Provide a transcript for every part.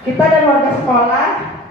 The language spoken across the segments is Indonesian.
Kita dan warga sekolah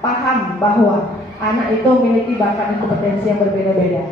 paham bahwa anak itu memiliki bakat dan kompetensi yang berbeda-beda.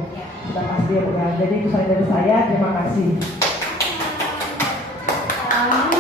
Sudah pasti ya Bu ya. Jadi itu saja dari saya. Terima kasih.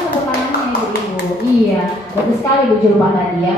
Tepuk tangannya Ibu. Iya, bagus sekali Bu Julpa tadi ya.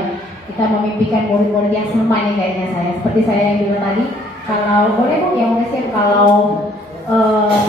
Kita memimpikan murid-murid yang sama nih kayaknya saya. Seperti saya yang bilang tadi, kalau boleh Bu yang mengasih kalau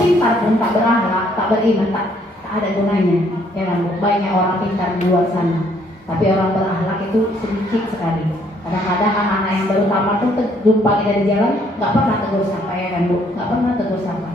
pintar pun tak berakhlak, tak beriman, tak ada gunanya. Ya kan Bu? Banyak orang pintar di luar sana, tapi orang berakhlak itu sedikit sekali. Kadang-kadang anak-anak yang baru tamat tuh jumpa kita di jalan, nggak pernah tegur sapa ya kan Bu? Nggak pernah tegur sapa.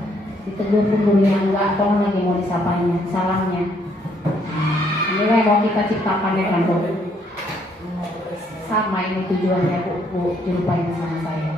Ditegur pun gurunya nggak, tolong lagi mau disapanya, salahnya. Inilah yang mau kita ciptakan ya kan Bu? Sama ini tujuannya Bu Julpa sama saya.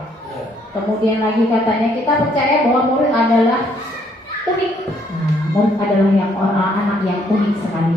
Kemudian lagi katanya kita percaya bahwa murid adalah unik. Murid adalah yang anak yang unik sekali.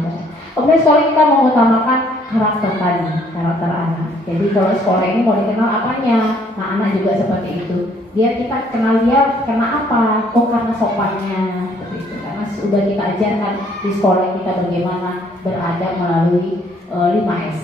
Kemudian sekolah kita mengutamakan karakter tadi, karakter anak. Jadi kalau sekolah ini mau dikenal apanya? Nah anak juga seperti itu. Dia kita kenal dia karena apa? Oh karena sopannya. Seperti itu. Karena sudah kita ajarkan di sekolah kita bagaimana beradab melalui 5S.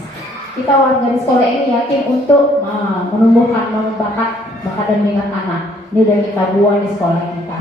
Kita warga di sekolah ini yakin untuk menumbuhkan bakat dan minat anak. Ini udah kita buat di sekolah kita.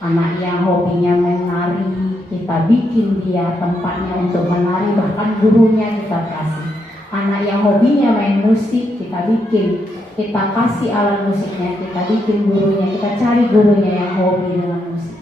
Anak yang hobinya menari, kita bikin dia tempatnya untuk menari, bahkan gurunya kita kasih. Anak yang hobinya main musik, kita bikin, kita kasih alat musiknya, kita bikin gurunya, kita cari gurunya yang hobi dengan musik.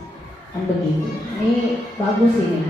Dan begitu. Ini bagus ini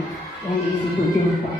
yang diisi Bu Julpa.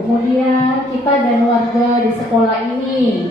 Kemudian kita dan warga di sekolah ini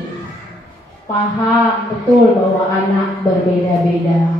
paham betul bahwa anak berbeda-beda.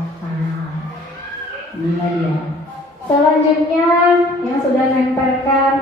Inilah dia. Selanjutnya yang sudah nempelkan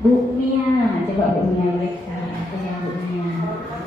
Bu Mia. Coba Bu Mia mereka. Bu Mia.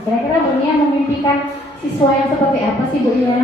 Kira-kira Bu Mia memimpikan siswa yang seperti apa sih Bu Mia?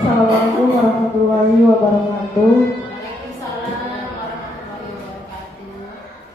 Assalamualaikum warahmatullahi wabarakatuh.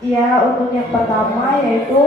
Ya, untuk yang pertama yaitu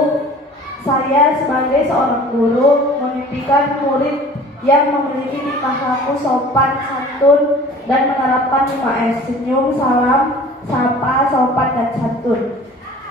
saya sebagai seorang guru memimpikan murid yang memiliki tingkah laku sopan, santun, dan menerapkan 5S: senyum, salam, sapa, sopan, dan santun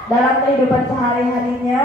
dalam kehidupan sehari-harinya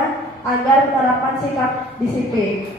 agar menerapkan sikap disiplin.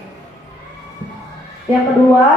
Yang kedua,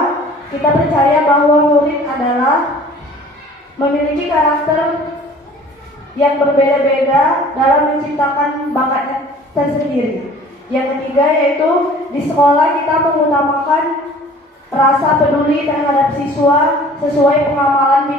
kita percaya bahwa murid adalah memiliki karakter yang berbeda-beda dalam menciptakan bakatnya tersendiri. Yang ketiga yaitu di sekolah kita mengutamakan rasa peduli terhadap siswa sesuai pengamalan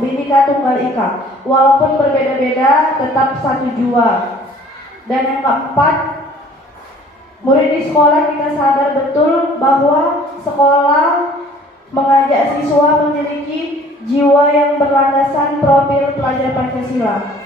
Bhinneka Tunggal Ika. Walaupun berbeda-beda tetap satu jua. Dan yang keempat, murid di sekolah kita sadar betul bahwa sekolah mengajak siswa memiliki jiwa yang berlandasan profil pelajar Pancasila.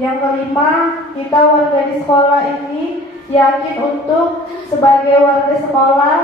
Yang kelima, kita warga di sekolah ini yakin untuk sebagai warga sekolah,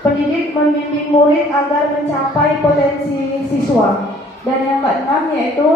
pendidik membimbing murid agar mencapai potensi siswa. Dan yang keenam yaitu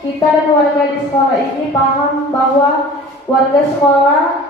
kita dan warga di sekolah ini paham bahwa warga sekolah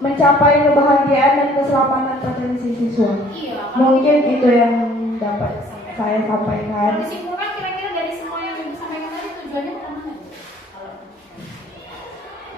mencapai kebahagiaan dan keselamatan potensi siswa. Mungkin itu yang dapat saya sampaikan. Kesimpulan kira-kira dari semua yang Ibu sampaikan tadi tujuannya kemana?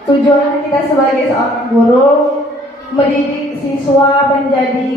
Tujuan kita sebagai seorang guru mendidik siswa menjadi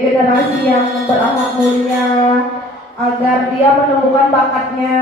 generasi yang berakhlak mulia agar dia menemukan bakatnya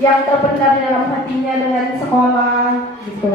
yang terpendam dalam hatinya dengan sekolah gitu.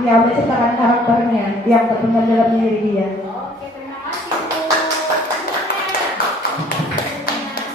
Ya, menciptakan karakternya yang terpendam dalam diri dia. Oke, terima kasih Bu.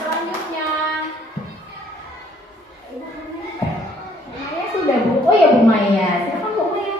Selanjutnya Bu Maya sudah Bu. Oh ya Bu Maya. Silakan Bu Maya.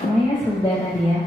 Bu Maya sudah tadi ya.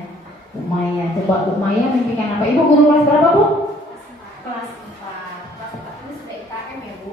Bu Maya, coba Bu Maya mimpikan apa? Ibu guru kelas berapa Bu? Kelas 4. Kelas 4 ini sudah IKM ya Bu.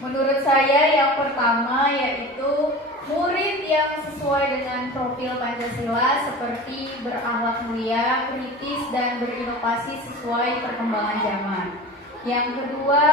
Menurut saya yang pertama yaitu murid yang sesuai dengan profil Pancasila seperti berakhlak mulia, kritis, dan berinovasi sesuai perkembangan zaman. Yang kedua,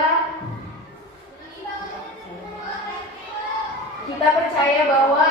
kita percaya bahwa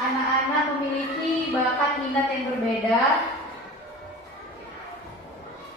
anak-anak memiliki bakat minat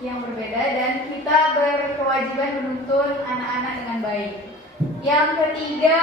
yang berbeda dan kita berkewajiban menuntun anak-anak dengan baik. Yang ketiga,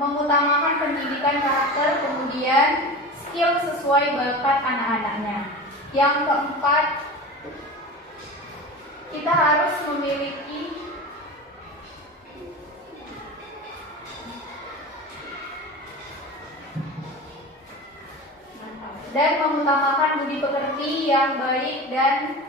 mengutamakan pendidikan karakter, kemudian skill sesuai bakat anak-anaknya. Yang keempat, kita harus memiliki dan mengutamakan budi pekerti yang baik dan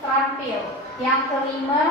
terampil. Yang kelima,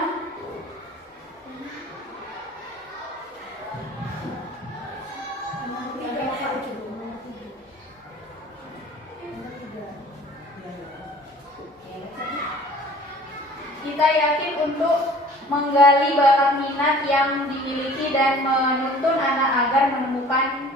kita yakin untuk menggali bakat minat yang dimiliki dan menuntun anak agar menemukan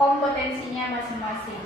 kompetensinya masing-masing.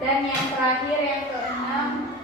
Dan yang terakhir, yang keenam,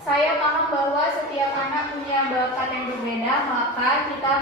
saya paham bahwa setiap anak punya bakat yang berbeda, maka kita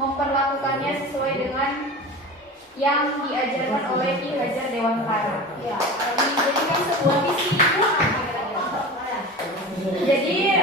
memperlakukannya sesuai dengan yang diajarkan oleh Ki Hajar Dewantara. Ya, dijadikan sebuah visi. Jadi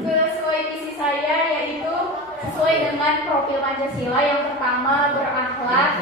sesuai visi saya yaitu sesuai dengan profil Pancasila. Yang pertama, berakhlak,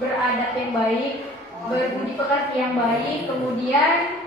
beradab yang baik, berbudi pekerti yang baik, kemudian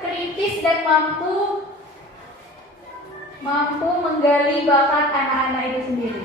kritis dan mampu menggali bakat anak-anak itu sendiri.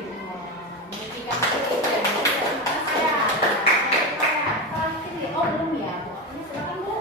Oh belum ya, ini silakan Bu.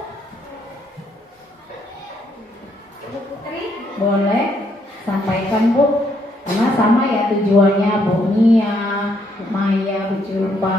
Bu Putri. Boleh sampaikan Bu, karena sama ya tujuannya Bu Nia, Bu Maya, Bu Julpa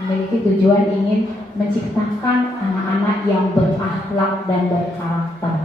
memiliki tujuan ingin menciptakan anak-anak yang berakhlak dan berkarakter.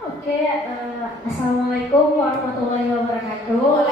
Oke, Assalamualaikum warahmatullahi wabarakatuh.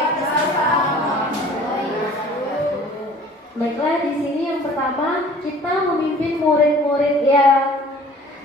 Baiklah, di sini yang pertama kita memimpin murid-murid yang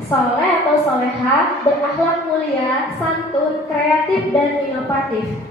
soleh atau soleha, berakhlak mulia, santun, kreatif dan inovatif.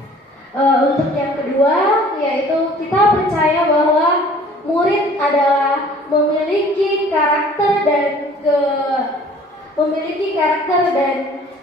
Untuk yang kedua, yaitu kita percaya bahwa murid adalah memiliki karakter dan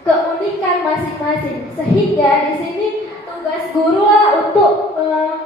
keunikan masing-masing, sehingga di sini tugas guru lah untuk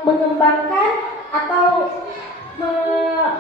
mengembangkan atau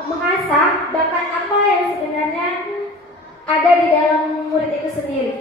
mengasah bakat apa yang sebenarnya ada di dalam murid itu sendiri.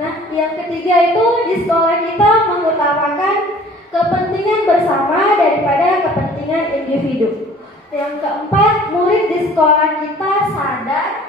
Nah, yang ketiga itu di sekolah kita mengutamakan kepentingan bersama daripada kepentingan individu. Yang keempat, murid di sekolah kita sadar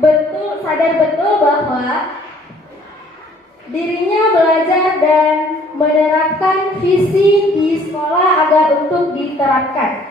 betul bahwa dirinya belajar dan menerapkan visi di sekolah agar untuk diterapkan.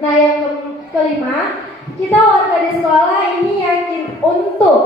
Nah, yang kelima, kita warga di sekolah ini yakin untuk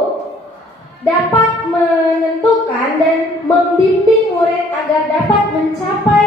dapat menentukan dan membimbing murid agar dapat mencapai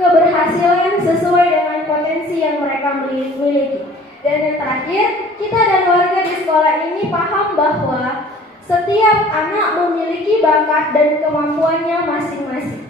keberhasilan sesuai dengan potensi yang mereka miliki. Dan yang terakhir, kita dan warga di sekolah ini paham bahwa setiap anak memiliki bakat dan kemampuannya masing-masing.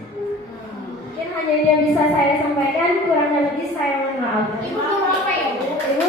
Mungkin hanya ini yang bisa saya sampaikan, kurang lebih saya mohon maaf. Ibu guru apa ya Bu? Ibu,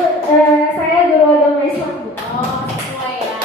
saya guru agama Islam Bu. Oh, sesuai ya.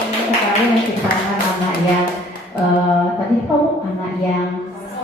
Ini sekali menciptakan anak yang tadi apa Bu? Anak yang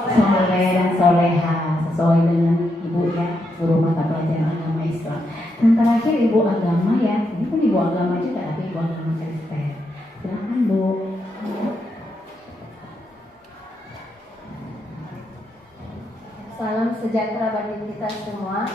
soleh dan soleha sesuai dengan ibu ya, guru mata pelajaran agama Islam. Dan terakhir ibu agama ya, ini pun ibu agama juga tapi ibu agama Kristen. Silakan Bu. Salam sejahtera bagi kita semua.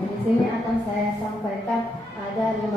Di sini akan saya sampaikan ada 5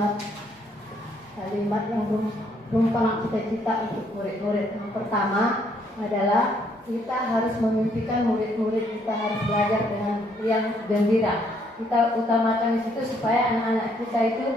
kalimat yang merupakan cita-cita untuk murid-murid. Yang pertama adalah kita harus memimpikan murid-murid, kita harus belajar dengan yang gembira. Kita utamakan di situ supaya anak-anak kita itu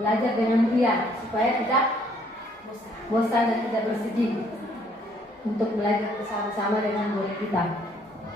belajar dengan riang, supaya tidak bosan dan tidak bersedih untuk belajar bersama-sama dengan murid kita.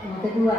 Yang kedua,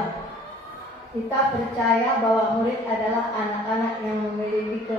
kita percaya bahwa murid adalah anak-anak yang memiliki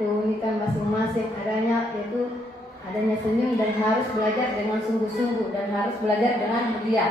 keunikan masing-masing, adanya yaitu adanya senyum dan harus belajar dengan sungguh-sungguh dan harus belajar dengan mulia.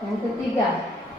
Yang ketiga,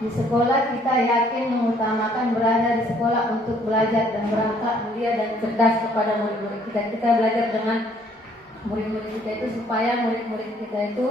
di sekolah kita yakin mengutamakan berada di sekolah untuk belajar dan berangkat mulia dan cerdas kepada murid-murid kita. Kita belajar dengan murid-murid kita itu supaya murid-murid kita itu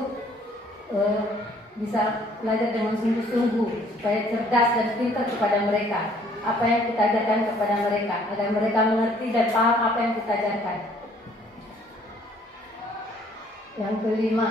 bisa belajar dengan sungguh-sungguh, supaya cerdas dan pintar kepada mereka. Apa yang kita ajarkan kepada mereka, agar mereka mengerti dan paham apa yang kita ajarkan. Yang kelima,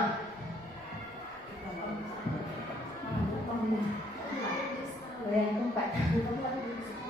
yang keempat,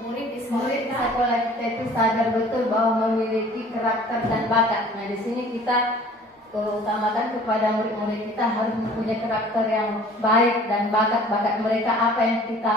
murid di sekolah kita itu sadar betul bahwa memiliki karakter dan bakat. Nah, di sini kita utamakan kepada murid-murid kita harus mempunyai karakter yang baik dan bakat mereka apa yang kita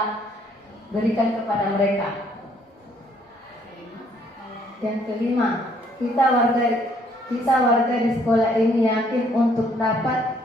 berikan kepada mereka. Yang kelima, kita warga di sekolah ini yakin untuk dapat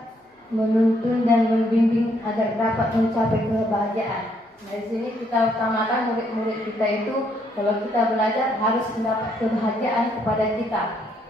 menuntun dan membimbing agar dapat mencapai kebahagiaan. Nah, di sini kita utamakan murid-murid kita itu kalau kita belajar harus mendapat kebahagiaan kepada kita,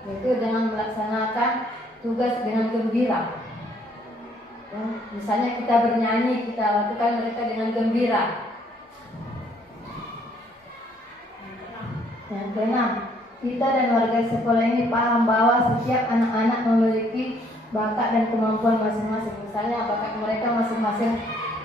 yaitu dengan melaksanakan tugas dengan gembira. Misalnya kita bernyanyi, kita lakukan mereka dengan gembira. Yang keenam, kita dan warga sekolah ini paham bahwa setiap anak-anak memiliki bakat dan kemampuan masing-masing. Misalnya bakat mereka masing-masing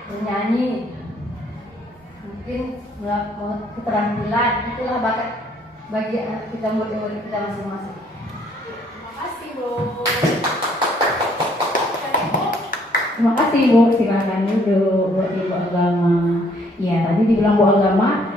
bernyanyi, mungkin keterampilan, itulah bakat bagi anak kita, murid-murid kita masing-masing. Terima kasih Bu, silakan duduk buat Ibu Agama. Ya, tadi dibilang Bu Agama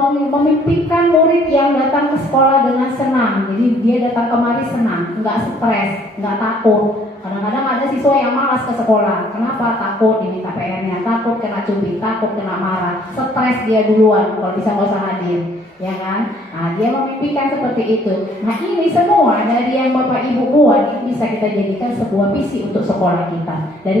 memimpikan murid yang datang ke sekolah dengan senang. Jadi dia datang kemari senang, nggak stres, nggak takut. Kadang-kadang ada siswa yang malas ke sekolah. Kenapa? Takut diminta PR-nya, takut kena cubit, takut kena marah, stres dia duluan kalau bisa nggak usah hadir, ya kan? Nah, dia memimpikan seperti itu. Nah, ini semua dari yang Bapak Ibu buat ini bisa kita jadikan sebuah visi untuk sekolah kita. Dari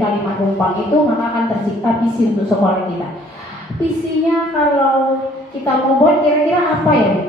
kalimat rumpang itu maka akan tercipta visi untuk sekolah kita. Visinya kalau kita mau buat kira-kira apa ya Bu?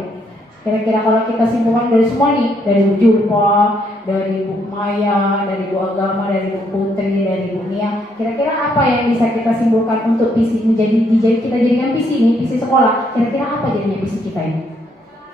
Kira-kira kalau kita simpulkan dari semua nih, dari Bu Julpa, dari Bu Maya, dari Bu Agama, dari Bu Putri, dari Bu Nia, kira-kira apa yang bisa kita simpulkan untuk visi kita jadikan visi ini, visi sekolah? Kira-kira apa jadinya visi kita ini?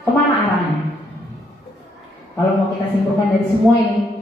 Kemana arahnya? Kalau mau kita simpulkan dari semua ini,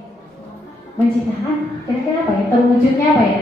menciptakan kira-kira apa ya? Terwujudnya apa ya?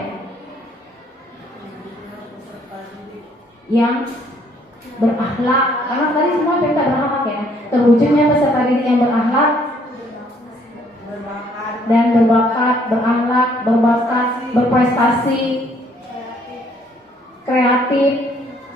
Yang berakhlak, karena tadi semua minta berakhlak ya. Terwujudnya peserta didik yang berakhlak dan berbakat, berakhlak, berbakat, berprestasi, kreatif,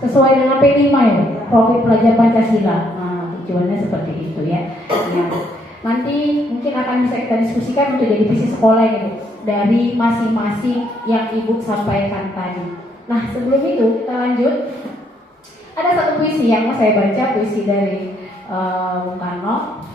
sesuai dengan P5 ya, profil pelajar Pancasila. Nah, tujuannya seperti itu ya. Nanti mungkin akan bisa kita diskusikan untuk jadi visi sekolah ini dari masing-masing yang Ibu sampaikan tadi. Nah, sebelum itu kita lanjut. Ada satu puisi yang mau saya baca, puisi dari Bung Karno.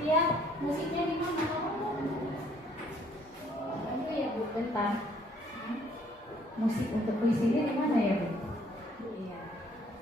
Ya, musiknya di mana? Itu ya Bu, bentar. Musik untuk puisi ini di mana ya Bu? Iya,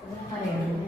sebentar ya Bu.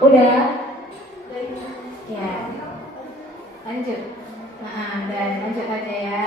Udah? Ya. Lanjut. Dan lanjut aja ya.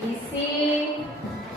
Visi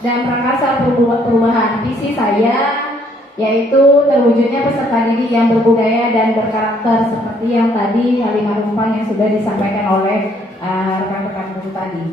dan prakarsa perubahan. Visi saya yaitu terwujudnya peserta didik yang berbudaya dan berkarakter seperti yang tadi kalimat umpan yang sudah disampaikan oleh rekan-rekan guru tadi.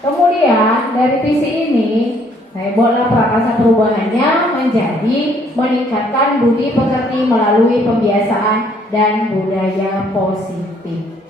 Kemudian dari visi ini saya buatlah prakarsa perubahannya menjadi meningkatkan budi pekerti melalui pembiasaan dan budaya positif.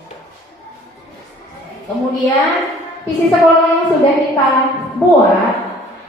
Kemudian visi sekolah yang sudah kita buat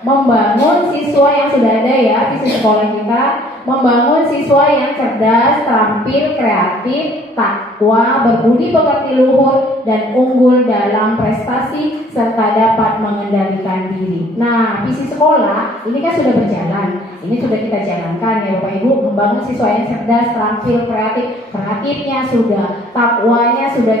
membangun siswa yang sudah ada ya, visi sekolah kita membangun siswa yang cerdas, terampil, kreatif, takwa, berbudi pekerti luhur, dan unggul dalam prestasi serta dapat mengendalikan diri. Nah, visi sekolah ini kan sudah berjalan, ini sudah kita jalankan ya Bapak Ibu, membangun siswa yang cerdas, terampil, kreatif. Kreatifnya sudah, takwanya sudah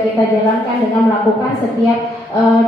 kita jalankan dengan melakukan setiap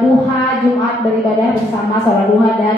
duha Jumat beribadah bersama, sholat duha dan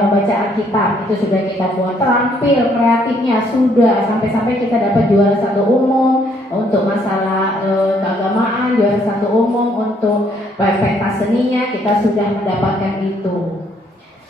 membaca Alkitab. Itu sudah kita buat. Terampil, kreatifnya sudah, sampai-sampai kita dapat juara 1 umum untuk masalah keagamaan, juara 1 umum untuk pentas seninya, kita sudah mendapatkan itu.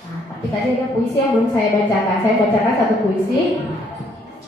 Nah, tapi tadi ada puisi yang belum saya bacakan. Saya bacakan satu puisi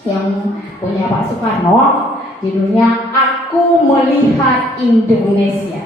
yang punya Pak Soekarno, judulnya Aku Melihat Indonesia.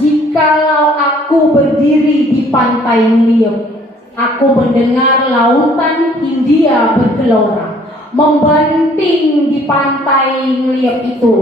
Jikalau aku berdiri di pantai Ngeliep, aku mendengar lautan Hindia bergelora. Membanting di pantai Ngeliep itu,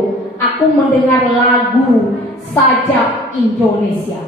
aku mendengar lagu sajak Indonesia.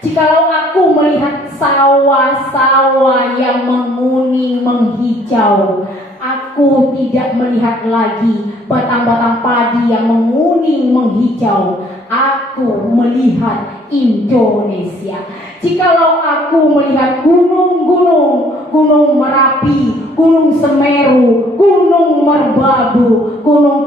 Jikalau aku melihat sawah-sawah yang menguning menghijau, aku tidak melihat lagi batang-batang padi yang menguning menghijau. Aku melihat Indonesia. Jikalau aku melihat gunung-gunung, Gunung Merapi, Gunung Semeru, Gunung Merbabu, Gunung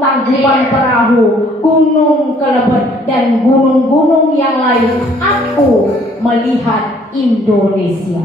Tangkuban Perahu, Gunung Kelebet, dan gunung-gunung yang lain, aku melihat Indonesia.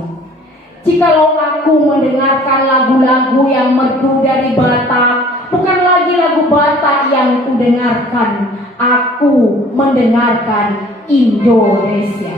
Jikalau aku mendengarkan lagu-lagu yang merdu dari Batak, bukan lagi lagu Batak yang kudengarkan, aku mendengarkan Indonesia.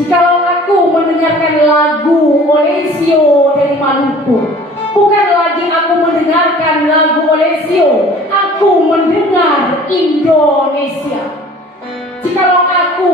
Jikalau aku mendengarkan lagu Olesio dari Maluku, bukan lagi aku mendengarkan lagu Olesio, aku mendengar Indonesia. Jikalau aku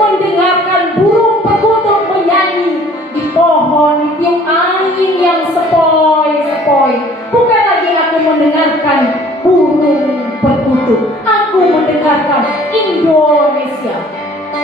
mendengarkan burung perkutut menyanyi di pohon, ditiup angin yang sepoi-sepoi, bukan lagi aku mendengarkan burung perkutut, aku mendengarkan Indonesia.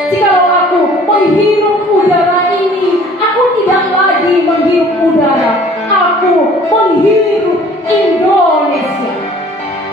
Jikalau aku menghirup udara ini, aku tidak lagi menghirup udara, aku menghirup Indonesia.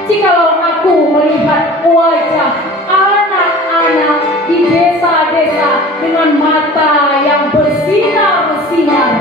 Jikalau aku melihat wajah anak-anak di desa-desa dengan mata yang bersinar-sinar,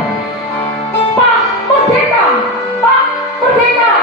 Pak Merdeka, Pak Merdeka,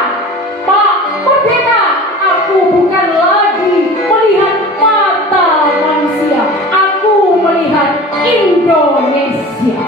Pak Merdeka, aku bukan lagi melihat mata manusia, aku melihat Indonesia.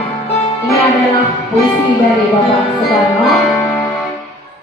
Ini adalah puisi dari Bapak Soekarno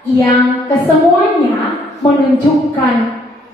yang kesemuanya menunjukkan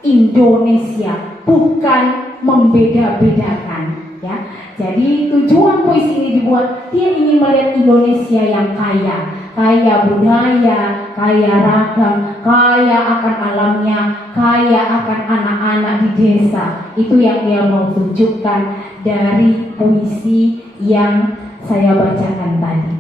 Indonesia, bukan membeda-bedakan ya. Jadi tujuan puisi ini dibuat, dia ingin melihat Indonesia yang kaya, kaya budaya, kaya ragam, kaya akan alamnya, kaya akan anak-anak di desa. Itu yang dia mau tunjukkan dari puisi yang saya bacakan tadi.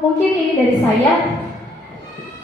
Mungkin ini dari saya,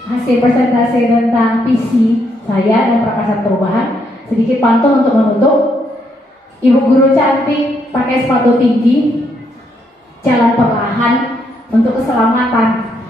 hasil presentasi tentang visi saya dan prakarsa perubahan. Sedikit pantun untuk menutup. Ibu guru cantik pakai sepatu tinggi, jalan perlahan untuk keselamatan.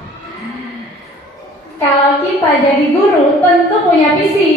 Kalau kita jadi guru tentu punya visi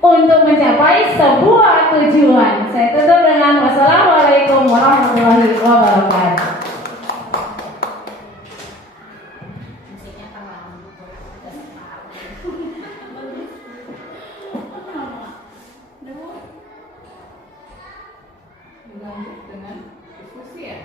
untuk mencapai sebuah tujuan. Saya tutup dengan wassalamualaikum warahmatullahi wabarakatuh. Lanjut dengan diskusi ya.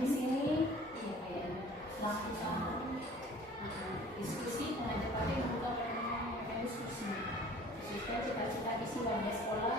Di sini ya kayak laku sama diskusi pengajarannya juga mereka diskusi cita-cita isi wajah sekolah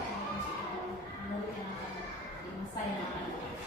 menurut yang akan di masa yang akan datang.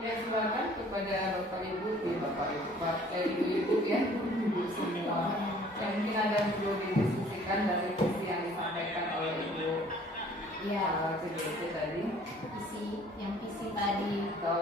Ya, silakan kepada Bapak Ibu, ibu-ibu ya, ibu semua. Yang mungkin ada yang perlu didiskusikan dari visi yang disampaikan oleh Ibu CDC tadi, Visi tadi atau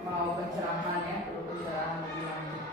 mau pencerahan ya, perlu pencerahan lebih lanjut.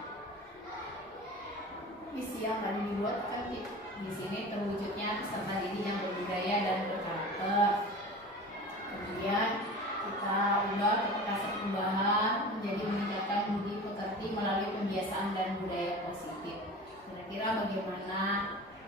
visi yang tadi dibuat kan di sini terwujudnya peserta didik yang berbudaya dan berkarakter. Kemudian kita kasih perubahan menjadi meningkatkan budi pekerti melalui pembiasaan dan budaya positif. Kira-kira bagaimana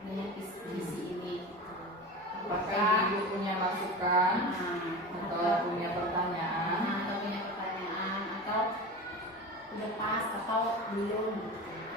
dengan visi ini? Apakah Ibu punya masukan atau punya pertanyaan? Atau udah pas atau belum?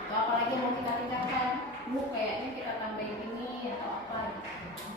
Atau apalagi mau kita tingkatkan? Bu, kayaknya kita tambahin ini atau apa?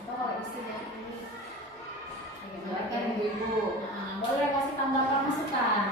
Atau kalau istilah ini? Silakan Ibu. Boleh kasih tambahan masukan.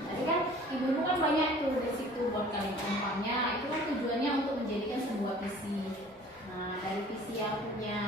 Tadi kan ibu-ibu kan banyak tuh dari situ buat kalian umpamanya. Itu kan tujuannya untuk menjadikan sebuah visi. Nah, dari visi yang punya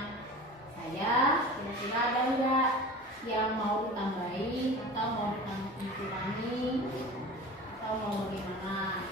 saya, kira-kira ada nggak yang mau ditambahin atau mau dikurangi atau mau bagaimana?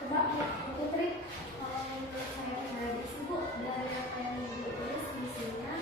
Coba Bu Putri. Kalau menurut saya pribadi sih Bu, dari apa yang Ibu tulis visinya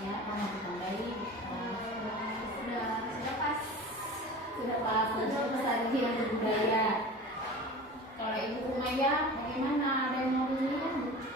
Ya, mau ditambahin. sudah pas. Sudah pas untuk lestari yang berbudaya. Kalau Ibu Umaya, bagaimana? Ada yang mau dilihat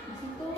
di situ?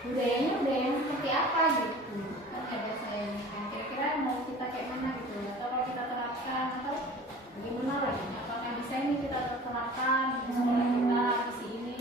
Budayanya budaya yang seperti apa gitu? Kan ada saya ini kan. Kira-kira mau kita kayak mana gitu? Atau kalau kita terapkan atau bagaimana lagi? Apakah bisa ini kita terapkan di sekolah kita visi ini?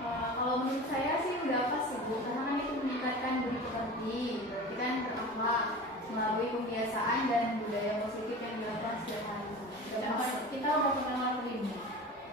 Kalau menurut saya sih udah pas ya Bu, karena kan itu meningkatkan budi pekerti, berarti kan berakhlak melalui pembiasaan dan budaya positif yang dilakukan setiap hari. Udah pas. Kita udah pernah lakuin.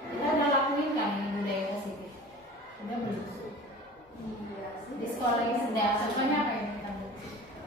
Kita udah lakuin kan ini budaya positif? Udah belum? Iya sih. Di sekolah ini sedang contohnya apa yang kita buat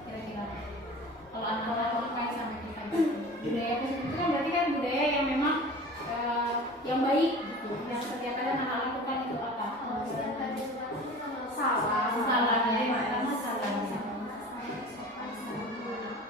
kira-kira kalau anak-anak terkait sama kita budaya positif itu kan berarti kan budaya yang memang yang baik gitu yang setiap kali anak lakukan itu apa salah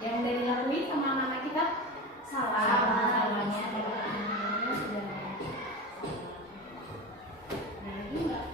yang udah dilakuin sama anak-anak kita salahnya adalah anak-anaknya sudah lagi nggak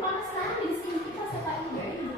panas sekali di sini kita sekali dari ini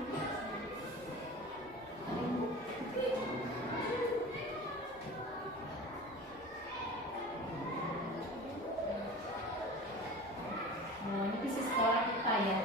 visi sekolah kita ya.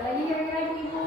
Lagi kira-kira ibu-ibu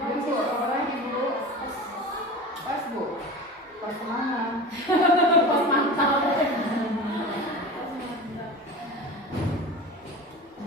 Ibu, apa Ibu? Pas Bu? Pas mana? pas mantap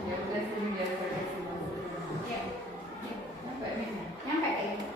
Ya udah sini biar saya sini. ya Sampai ini. nyampe kayak gitu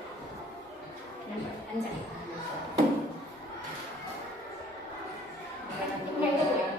nyampe ancak kayak gitu ya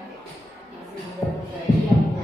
iya Bu.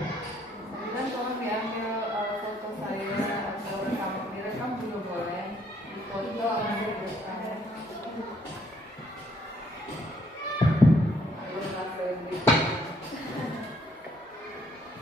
Kemudian tolong diambil foto saya atau rekaman direkam juga boleh. Di foto ambil bukan.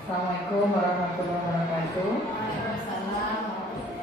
Assalamualaikum warahmatullahi wabarakatuh. Waalaikumsalam.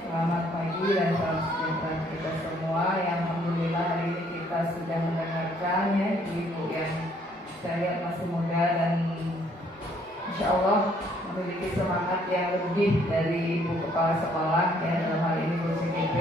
Selamat pagi dan salam sejahtera kita semua. Yang alhamdulillah hari ini kita sudah mendengarkan ya ibu yang saya lihat masih muda dan insya Allah memiliki semangat yang lebih dari ibu kepala sekolah ya dalam hal ini Bu CDP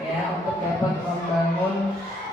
ya untuk dapat membangun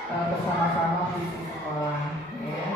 bersama-sama visi sekolah ya.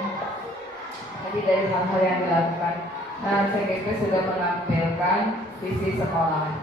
Jadi dari hal-hal yang dilakukan Nah, CGP sudah menampilkan visi sekolah,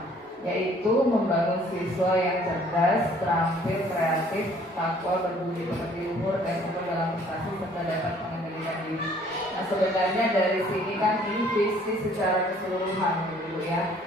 yaitu membangun siswa yang cerdas, terampil, kreatif, takwa, berbudi pekerti luhur, dan unggul dalam prestasi serta dapat mengendalikan diri. Nah, sebenarnya dari sini kan ini visi secara keseluruhan, gitu ya.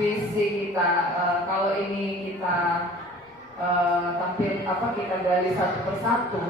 Visi kita, kalau ini kita tampil kita gali satu persatu,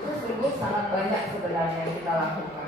itu sungguh sangat banyak sebenarnya yang kita lakukan.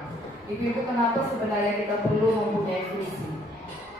Ibu-ibu, kenapa sebenarnya kita perlu mempunyai visi?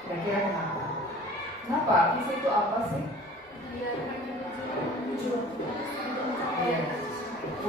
Kira-kira kenapa? Kenapa? Visi itu apa sih? Iya.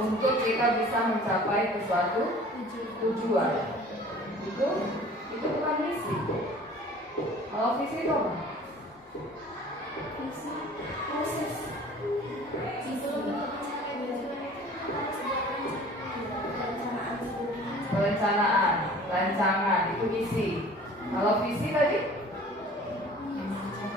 Untuk kita bisa mencapai sesuatu tujuan. Itu bukan misi. Kalau visi itu apa? Visi proses. Sebelum kita mencapai tujuan itu harus Perencanaan, rancangan, itu visi. Kalau visi tadi?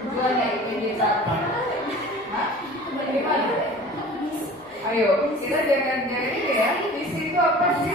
Tujuannya itu dicapai. Hah? Bagaimana? Ayo, kita jangan ini ya. Visi itu apa sih?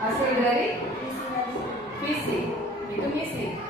Hasil dari visi. Itu misi.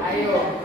Ayo.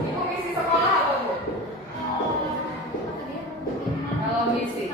Ibu misi sekolah apa, Bu? Kalau misi.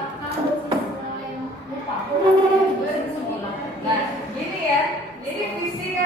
Nah, gini ya. Jadi visi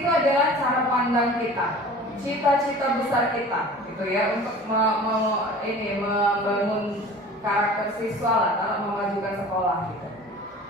itu adalah cara pandang kita, cita-cita besar kita, gitu ya, untuk membangun karakter siswa lah, dalam memajukan sekolah, gitu.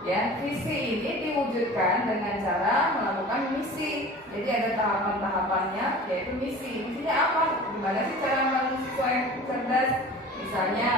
Ya, visi ini diwujudkan dengan cara melakukan misi. Jadi ada tahapan-tahapannya, yaitu misi. Misinya apa? Gimana sih cara membangun siswa yang cerdas? Misalnya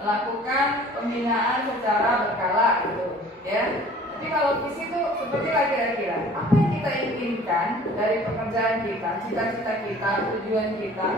melakukan pembinaan secara berkala, gitu, ya. Tapi kalau visi itu seperti kira-kira apa yang kita inginkan dari pekerjaan kita, cita-cita kita, tujuan kita,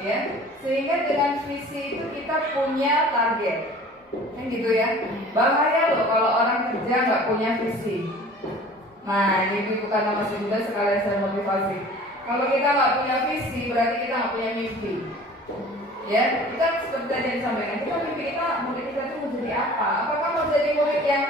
ya. Sehingga dengan visi itu kita punya target. Kan gitu ya. Bahaya loh kalau orang kerja nggak punya visi. Nah, ini bukan masih muda sekalian saya motivasi. Kalau kita nggak punya visi, berarti kita nggak punya mimpi. Ya, kita seperti tadi yang disampaikan, kita mimpi kita, murid kita itu mau jadi apa? Apakah mau jadi murid yang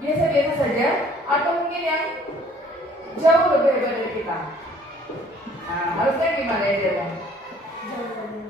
biasa-biasa saja, atau mungkin yang jauh lebih hebat dari kita? Nah, harusnya gimana ya dia?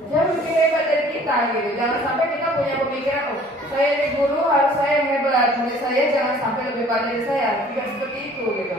Jauh lebih hebat dari kita, gitu. Jangan sampai kita punya pemikiran, oh, saya ini guru, harus saya yang hebat, murid saya jangan sampai lebih hebat dari saya. Tidak seperti itu, gitu.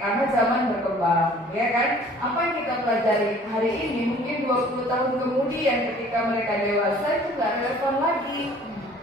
Karena zaman berkembang, ya kan? Apa yang kita pelajari hari ini mungkin 20 tahun kemudian ketika mereka dewasa itu nggak relevan lagi,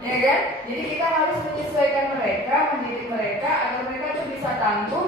ya kan? Jadi kita harus menyesuaikan mereka, mendidik mereka agar mereka itu bisa tangguh,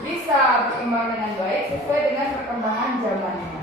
bisa berkembang dengan baik sesuai dengan perkembangan zamannya,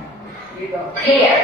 gitu. Iya.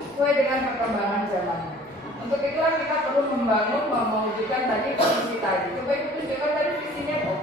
Sesuai dengan perkembangan zamannya. Untuk itulah kita perlu membangun, mewujudkan tadi visi tadi. Coba itu tunjukkan tadi visinya, Bu.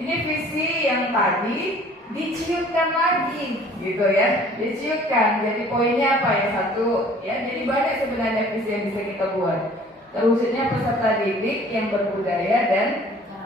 Ini visi yang tadi diciutkan lagi, gitu ya, diciutkan. Jadi poinnya apa ya? Satu, ya. Jadi banyak sebenarnya visi yang bisa kita buat. Terwujudnya peserta didik yang berbudaya dan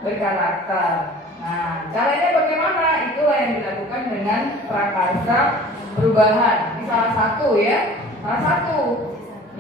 berkarakter. Nah, caranya bagaimana? Itulah yang dilakukan dengan prakarsa perubahan. Ini salah satu ya, salah satu.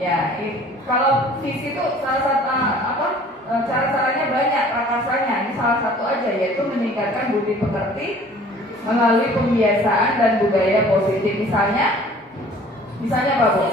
Ya, kalau visi itu salah satu cara-caranya banyak, prakarsanya. Ini salah satu aja, yaitu meningkatkan budi pekerti melalui pembiasaan dan budaya positif. Misalnya apa, Bu?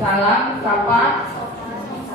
Salam, sapa,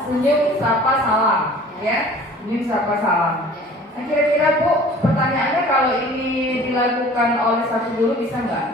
senyum, sapa, salam, ya. Senyum, sapa, salam. Nah, kira-kira, Bu, pertanyaannya kalau ini dilakukan oleh satu guru bisa nggak?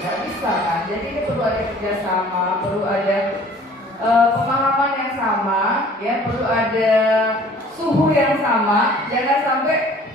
Nggak bisa kan? Jadi ini perlu ada kerjasama, perlu ada pemahaman yang sama, ya, perlu ada suhu yang sama. Jangan sampai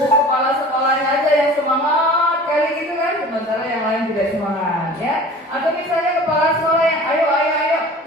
Bu kepala sekolahnya aja yang semangat kali gitu kan, sementara yang lain tidak semangat, ya. Atau misalnya kepala sekolah yang ayo,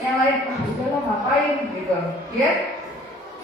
yang lain udahlah ngapain gitu, ya.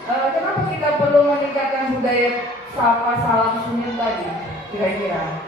Kenapa kita perlu meningkatkan budaya sapa, salam, senyum tadi? Kira-kira?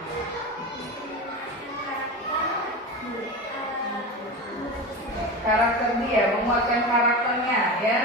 Karakter dia, menguatkan karakternya, ya.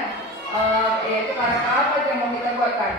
Yaitu karakter apa yang mau kita buatkan?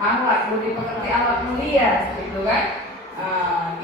akhlak budi pekerti, akhlak mulia, gitu kan?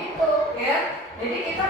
Gitu ya. Jadi kita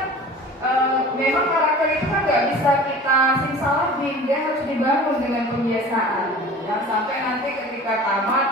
memang karakter itu kan nggak bisa kita simsalabim, dia harus dibangun dengan kebiasaan. Yang sampai nanti ketika tamat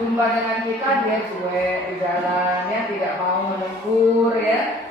jumpa dengan kita dia cuek di jalan, ya tidak mau menegur ya.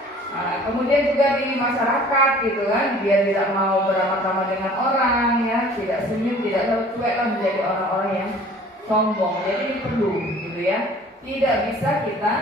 Kemudian juga di masyarakat gitu kan, dia tidak mau beramah-tamah dengan orang ya, tidak senyum, tidak cuek kan, menjadi orang-orang yang sombong. Jadi ini perlu gitu ya. Tidak bisa kita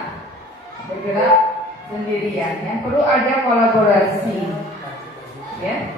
bergerak sendirian ya, perlu ada kolaborasi ya.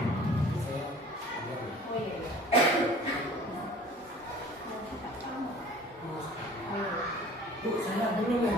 Bu, saya belum ya.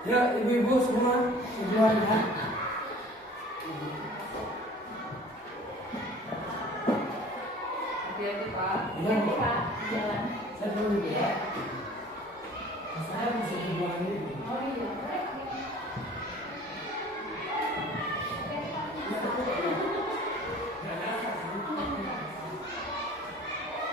Ya, ibu-ibu semua, duluan ya. Hati-hati Pak. Iya, Bu. Jalan. Saya dulu ya. Saya bisa duluan ini. Oh iya.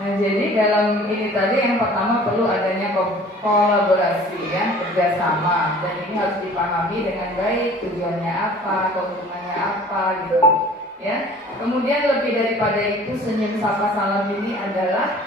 Nah, jadi dalam ini tadi yang pertama perlu adanya kolaborasi ya, kerjasama, dan ini harus dipahami dengan baik tujuannya apa, keuntungannya apa gitu ya. Kemudian lebih daripada itu, senyum sapa salam ini adalah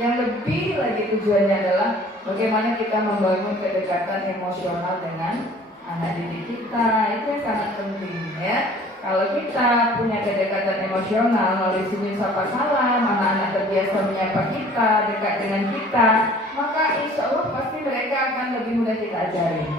yang lebih lagi tujuannya adalah bagaimana kita membangun kedekatan emosional dengan anak didik kita. Itu yang sangat penting ya. Kalau kita punya kedekatan emosional melalui senyum sapa salam, anak-anak terbiasa menyapa kita, dekat dengan kita, maka insya Allah pasti mereka akan lebih mudah kita ajari.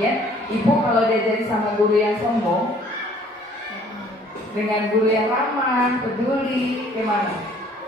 Ya, ibu kalau diajari sama guru yang sombong, dengan guru yang ramah, peduli, gimana?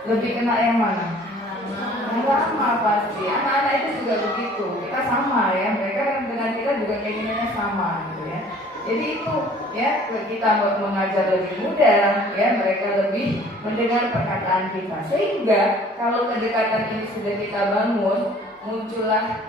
Lebih kena yang mana? Yang ramah pasti. Anak-anak itu juga begitu. Kita sama ya, mereka dengan kita juga keinginannya sama, gitu ya. Jadi itu ya, kita mengajar lebih mudah ya, mereka lebih mendengar perkataan kita. Sehingga kalau kedekatan ini sudah kita bangun, muncullah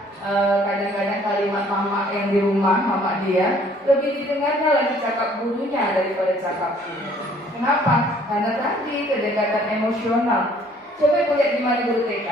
kadang-kadang kalimat mama yang di rumah, mama dia lebih didengarnya lagi cakap gurunya daripada cakap guru. Kenapa? Karena tadi kedekatan emosional. Coba ibu lihat di mana guru TK.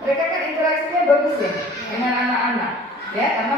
Mereka kan interaksinya bagus ya dengan anak-anak. Ya, karena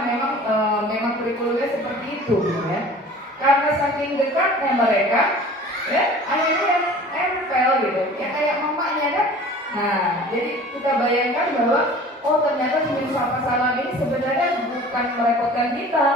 memang kurikulumnya seperti itu, ya. Karena saking dekatnya mereka, ya, akhirnya nempel gitu, ya kayak mamanya kan. Nah, jadi kita bayangkan bahwa oh ternyata senyum sapa salam ini sebenarnya bukan merepotkan kita,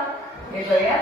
gitu ya,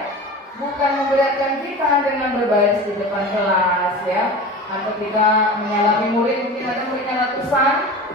bukan memberatkan kita dengan berbaris di depan kelas, ya, atau kita menyalami murid, mungkin ada muridnya ratusan,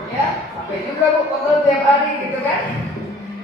ya, sampai juga bu pokoknya tiap hari gitu kan.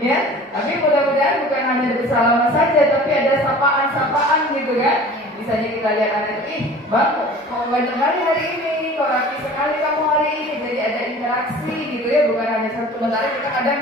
Ya, tapi mudah-mudahan bukan hanya bersalaman saja, tapi ada sapaan-sapaan gitu kan. Misalnya kita lihat anak itu, ih bang, kok banyak kali hari ini, kok rapi sekali kamu hari ini. Jadi ada interaksi gitu ya, bukan hanya satu. Sementara kita kadang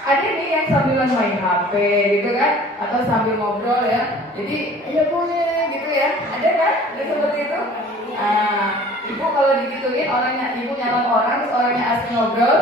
ada nih yang sambilan main HP gitu kan, atau sambil ngobrol ya. Jadi ayo boleh gitu ya, ada kan? Ada seperti itu. Ibu kalau digituin orangnya, ibu nyalon orang, terus orangnya asli ngobrol.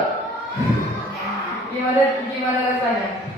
Gimana rasanya?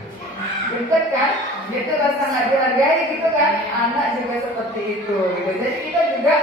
Deket kan? Gitu rasa nggak dihargai gitu kan? Anak juga seperti itu gitu. Jadi kita juga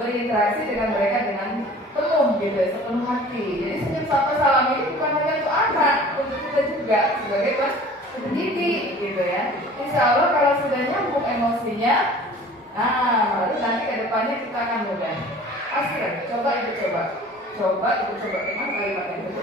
berinteraksi dengan mereka dengan penuh gitu, sepenuh hati. Jadi senyum sapa salam ini bukan hanya untuk anak, untuk kita juga sebagai pendidik gitu ya. Insya Allah kalau sudah nyambung emosinya, baru nanti ke depannya kita akan mudah. Asli kan? Coba ibu coba gimana kalimatnya itu?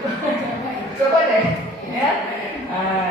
Coba deh. Ya,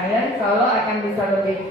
insya Allah akan bisa lebih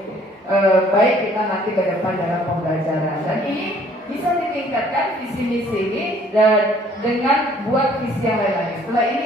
baik kita nanti ke depan dalam pembelajaran. Dan ini bisa ditingkatkan visi misi ini dan dengan buat visi yang lain. Setelah ini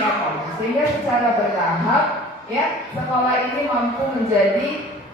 apa? Sehingga secara bertahap ya sekolah ini mampu menjadi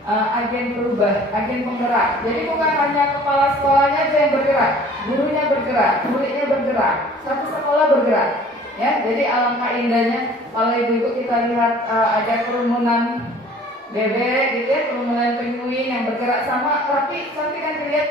agen berubah, agen penggerak. Jadi bukan hanya kepala sekolahnya aja yang bergerak, gurunya bergerak, muridnya bergerak, satu sekolah bergerak. Ya, jadi alangkah indahnya kalau ibu-ibu kita lihat ada kerumunan bebek gitu ya, kerumunan penguin yang bergerak sama rapi, cantik kan dilihat,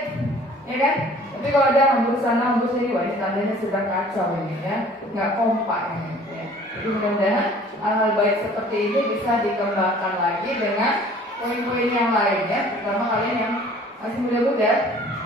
ya kan? Tapi kalau ada hambur sana, hambur sini, wah ini tandanya sudah kacau ini ya, nggak kompak ini. Ya. Jadi mudah-mudahan hal-hal baik seperti ini bisa dikembangkan lagi dengan poin-poin yang lain ya, terutama kalian yang masih muda-muda,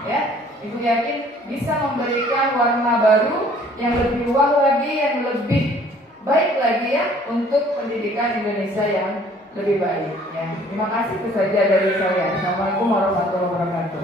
ya. Ibu yakin bisa memberikan warna baru yang lebih wah lagi, yang lebih baik lagi ya untuk pendidikan Indonesia yang lebih baik ya. Terima kasih, itu saja dari saya. Assalamualaikum warahmatullahi wabarakatuh.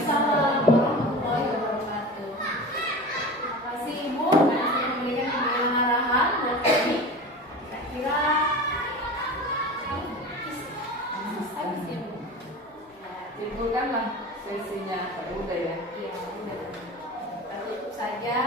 Assalamualaikum warahmatullahi wabarakatuh. Terima kasih Ibu karena sudah memberikan pemberian arahan buat kami. Saya kira habis ya Bu. Simpulkanlah sesinya, udah ya. Iya, udah. Kita tutup saja.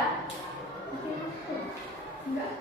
Enggak.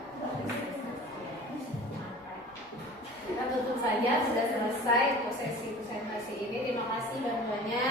Kita tutup saja, sudah selesai sesi presentasi ini. Terima kasih bantuannya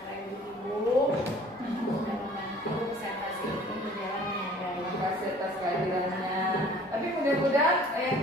para ibu-ibu sudah membantu presentasi ini berjalan dengan baik. Terima kasih atas kehadirannya. Tapi mudah-mudahan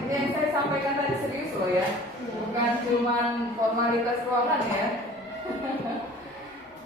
yang saya sampaikan tadi serius loh ya, bukan cuman formalitas ruangan ya.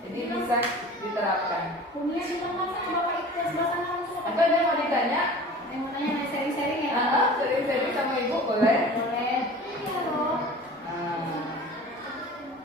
Jadi bisa diterapkan. Punya di tempat sama Bapak Ibu sebelah sana langsung. Apa ada yang mau ditanya? Yang mau tanya sharing-sharing ya? Sering-sering sama ibu boleh? Boleh. Iya loh.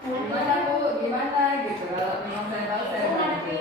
Gimana Bu? Gimana gitu? Kalau memang saya tahu saya bantu.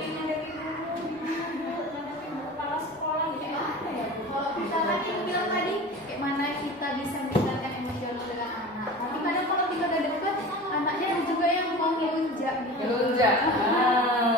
Kepala sekolah kayak apa ya Bu? Kalau kita tadi bilang tadi kayak mana kita bisa meningkatkan emosional dengan anak. Tapi kadang kalau kita udah dekat, anaknya ada juga yang mau ngelunjak gitu. Ngelunjak.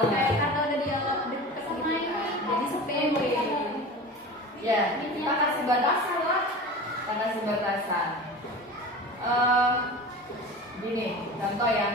Kayak karena udah dianggap dekat gitu. Jadi sepele. Ya, kita kasih batasan lah. Kita kasih batasan. Gini, contoh ya.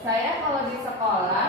Saya kalau di sekolah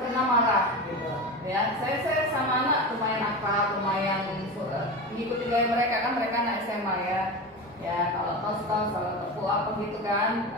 pernah marah gitu. Ya, saya sama anak lumayan akrab, lumayan ngikutin gaya mereka kan, mereka anak SMA ya. Ya, kalau tos kalau tepuk apa gitu kan,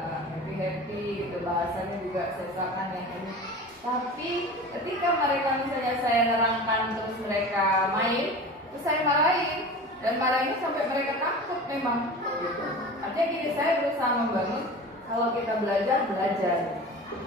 happy gitu, bahasanya juga sesakan yang ini. Tapi ketika mereka misalnya saya nerangkan terus mereka main, terus saya marahin, dan marahnya sampai mereka takut memang gitu. Artinya gini, saya berusaha membangun kalau kita belajar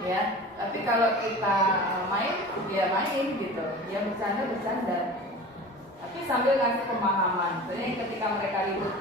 ya, tapi kalau kita main ya main gitu, ya bercanda, tapi sambil ngasih pemahaman. Sebenarnya ketika mereka ribut,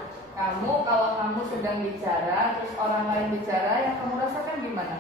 kalau kamu sedang bicara terus orang lain bicara, yang kamu rasakan gimana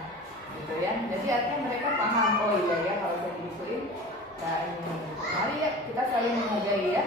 gitu ya. Jadi artinya mereka paham, oh iya ya kalau saya digituin. Nah ini, mari ya kita saling menghargai ya.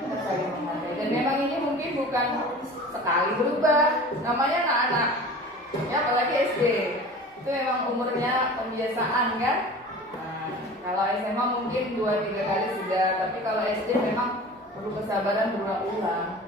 Kita saling menghargai. Dan memang ini mungkin bukan sekali berubah. Namanya anak-anak, ya apalagi SD. Itu memang umurnya pembiasaan kan. Nah, kalau SMA mungkin 2-3 kali sudah, tapi kalau SD memang perlu kesabaran berulang-ulang.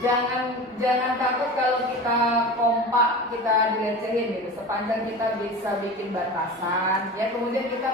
Jangan takut kalau kita kompak, kita dilecehin gitu. Sepanjang kita bisa bikin batasan, ya kemudian kita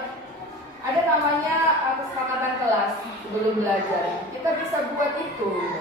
ada namanya kesepakatan kelas sebelum belajar. Kita bisa buat itu gitu,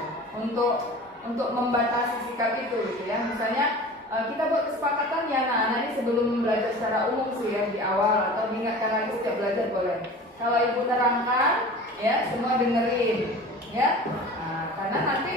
untuk membatasi sikap itu gitu ya. Misalnya kita buat kesepakatan ya anak-anak ini sebelum belajar secara umum sih ya di awal, atau diingatkan lagi setiap belajar boleh. Kalau ibu terangkan ya semua dengerin ya. Nah, karena nanti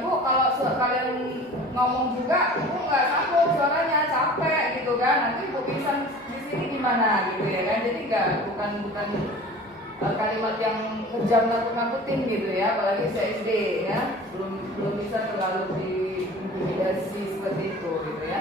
ibu kalau kalian ngomong juga, ibu nggak sanggup suaranya capek gitu kan, nanti ibu pingsan di sini gimana gitu ya kan. Jadi bukan kalimat yang kejam nakut-nakutin gitu ya, apalagi SD ya, belum bisa terlalu diintimidasi seperti itu gitu ya.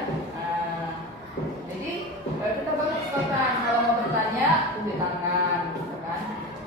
Jadi kita baru kesempatan kalau mau bertanya tunjuk tangan gitu kan.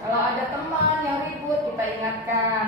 Kalau ada teman yang ribut kita ingatkan.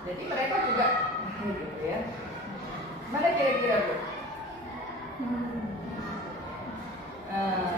Jadi mereka juga gitu ya. Mana kira-kira Bu?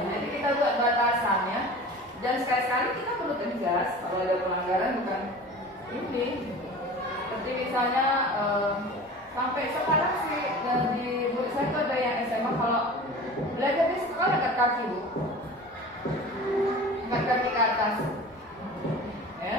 Jadi kita buat batasan ya. Dan sekali-sekali kita perlu tegas kalau ada pelanggaran, bukan ini. Seperti misalnya sampai sekarang sih di murid saya itu ada yang SMA kalau belajar di sekolah angkat kaki Bu, angkat kaki ke atas. Ya,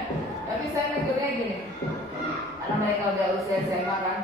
tapi saya negurnya gini. Karena mereka udah usia SMA kan,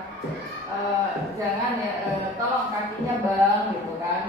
jangan ya, tolong kakinya bang gitu kan,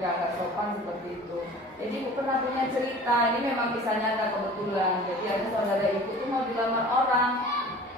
nggak sopan seperti itu. Jadi ibu pernah punya cerita, ini memang kisah nyata kebetulan. Jadi ada saudara ibu itu mau dilamar orang,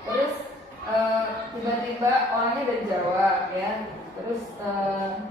terus tiba-tiba orangnya dari Jawa ya, terus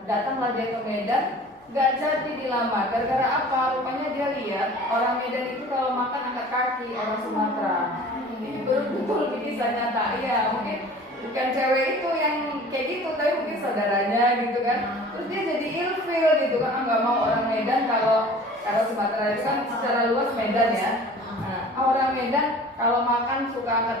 datanglah dia ke Medan, nggak jadi dilamar. Gara-gara apa? Rupanya dia lihat orang Medan itu kalau makan angkat kaki, orang Sumatera. Ini betul-betul kisah nyata. Iya, mungkin bukan cewek itu yang kayak gitu, tapi mungkin saudaranya gitu kan. Terus dia jadi ilfil gitu kan, nggak mau orang Medan. Kalau Sumatera itu kan secara luas Medan ya. Nah, orang Medan kalau makan suka angkat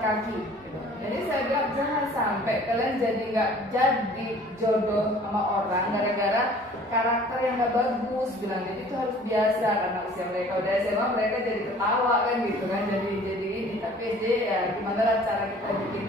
kaki gitu. Jadi saya bilang jangan sampai kalian jadi jodoh sama orang gara-gara karakter yang gak bagus, bilang jadi itu harus biasa karena usia mereka udah SMA, mereka jadi ketawa kan gitu kan, jadi ini. Tapi dia ya gimana lah cara kita bikin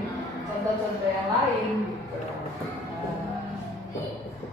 contoh-contoh yang lain gitu.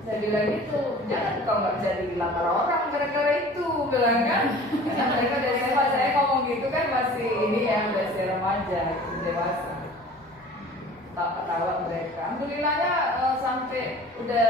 Saya bilang gitu, jangan kau nggak jadi dilamar orang gara-gara itu, bilang kan. Karena mereka dari SMA, saya ngomong gitu kan masih ini ya, masih remaja, dewasa. Tak ketawa mereka. Alhamdulillahnya sampai udah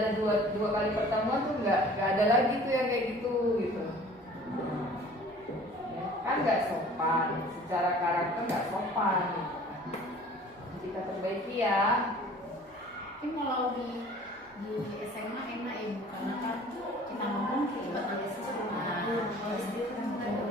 ada dua kali pertemuan tuh nggak ada lagi tuh yang kayak gitu. Ya, kan nggak sopan, secara karakter nggak sopan. Kita perbaiki ya. Tapi kalau di SMA enak ya, karena kan kita ngomong tiba-tiba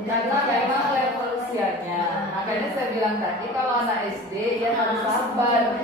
Karena memang level usianya. Makanya saya bilang tadi kalau anak SD dia harus sabar.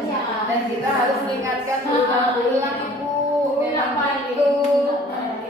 Dan kita harus mengingatkan berulang-ulang ibu. Memang itu.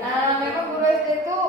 Nah, memang guru SD itu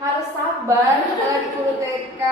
harus sabar. Apalagi guru TK,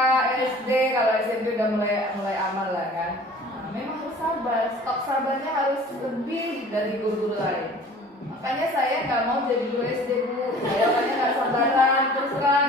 SD, kalau SMP udah mulai aman lah kan. Nah, memang harus sabar. Stok sabarnya harus lebih dari guru-guru lain. Makanya saya nggak mau jadi guru SD bu. Saya makanya nggak sabaran terus kan,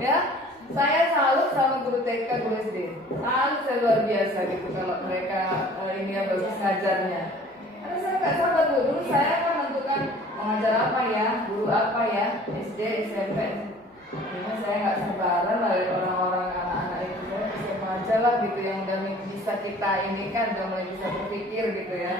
ya. Saya salut sama guru TK, guru SD. Salut, saya luar biasa gitu kalau mereka ini ya bagus ngajarnya. Karena saya nggak sabar bu. Dulu saya kan menentukan mengajar apa ya, guru apa ya, SD, SMP. Ini saya nggak sabaran lah orang-orang anak-anak itu. Saya bisa mengajar lah gitu yang udah bisa kita ini kan, udah mulai bisa berpikir gitu ya.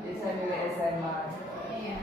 Jadi saya milih SMA. Iya.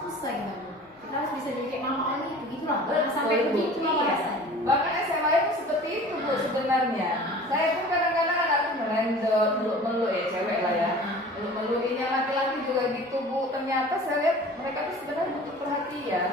Susah ya. Kita harus bisa jadi kayak mama ini begitulah. Jangan sampai begitu lah bahasanya. Bahkan SMA itu seperti itu bu sebenarnya. Saya pun kadang-kadang anakku melendot, meluk-meluk ya cewek lah ya. Meluk-meluk ini yang laki-laki juga gitu bu. Ternyata saya lihat mereka tuh sebenarnya butuh perhatian.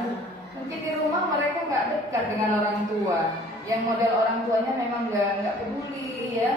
Mungkin di rumah mereka nggak dekat dengan orang tua. Yang model orang tuanya memang nggak peduli ya.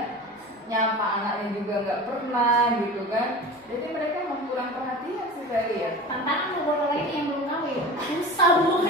Nyapa anaknya juga nggak pernah gitu kan. Jadi mereka memang kurang perhatian sih saya lihat. Tantangan beberapa lain yang belum kawin susah bu.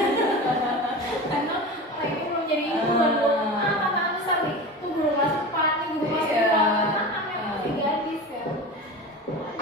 Karena lagi belum jadi ibu kan bu. Tantangan besar nih. Tuh guru kelas 4 nih, guru kelas 4. Memang masih gadis ya.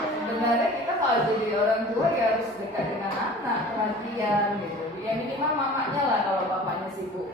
Sebenarnya kita kalau jadi orang tua ya harus dekat dengan anak, perhatian gitu. Ya minimal mamanya lah kalau bapaknya sibuk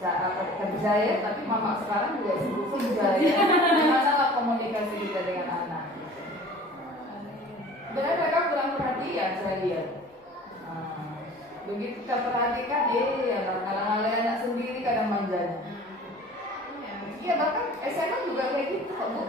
kerja ya, tapi mama sekarang juga sibuk kerja ya. Gimana lah komunikasi kita dengan anak? Sebenarnya mereka kurang perhatian saya lihat. Nah, begitu kita perhatikan, ya kadang-kadang anak sendiri kadang manjanya. Iya bahkan SMA juga kayak gitu kok bu.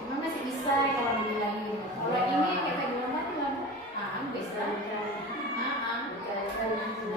Cuma masih bisa kalau dibilangin. Kalau ini kayak bilang mati lah. Bisa.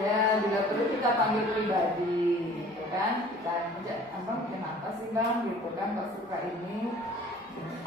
Ya bila perlu kita panggil pribadi, gitu kan? Kita ajak, abang kenapa sih bang? Gitu kan? Kok suka ini?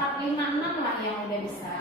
4, 5, 6 lah yang udah bisa.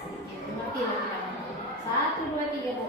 Sedikit. Ngerti lah kita. 1, 2, 3 bu.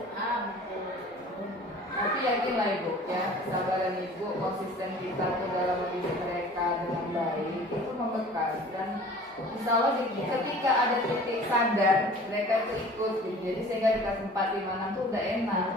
Tapi yakin lah ibu ya, kesabaran ibu, konsisten kita tuh dalam mendidik mereka dengan baik itu membekas dan insya Allah ketika ada titik sadar mereka itu ikut gitu. Jadi sehingga di kelas 4, 5, 6 tuh udah enak.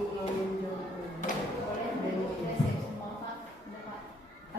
Bu,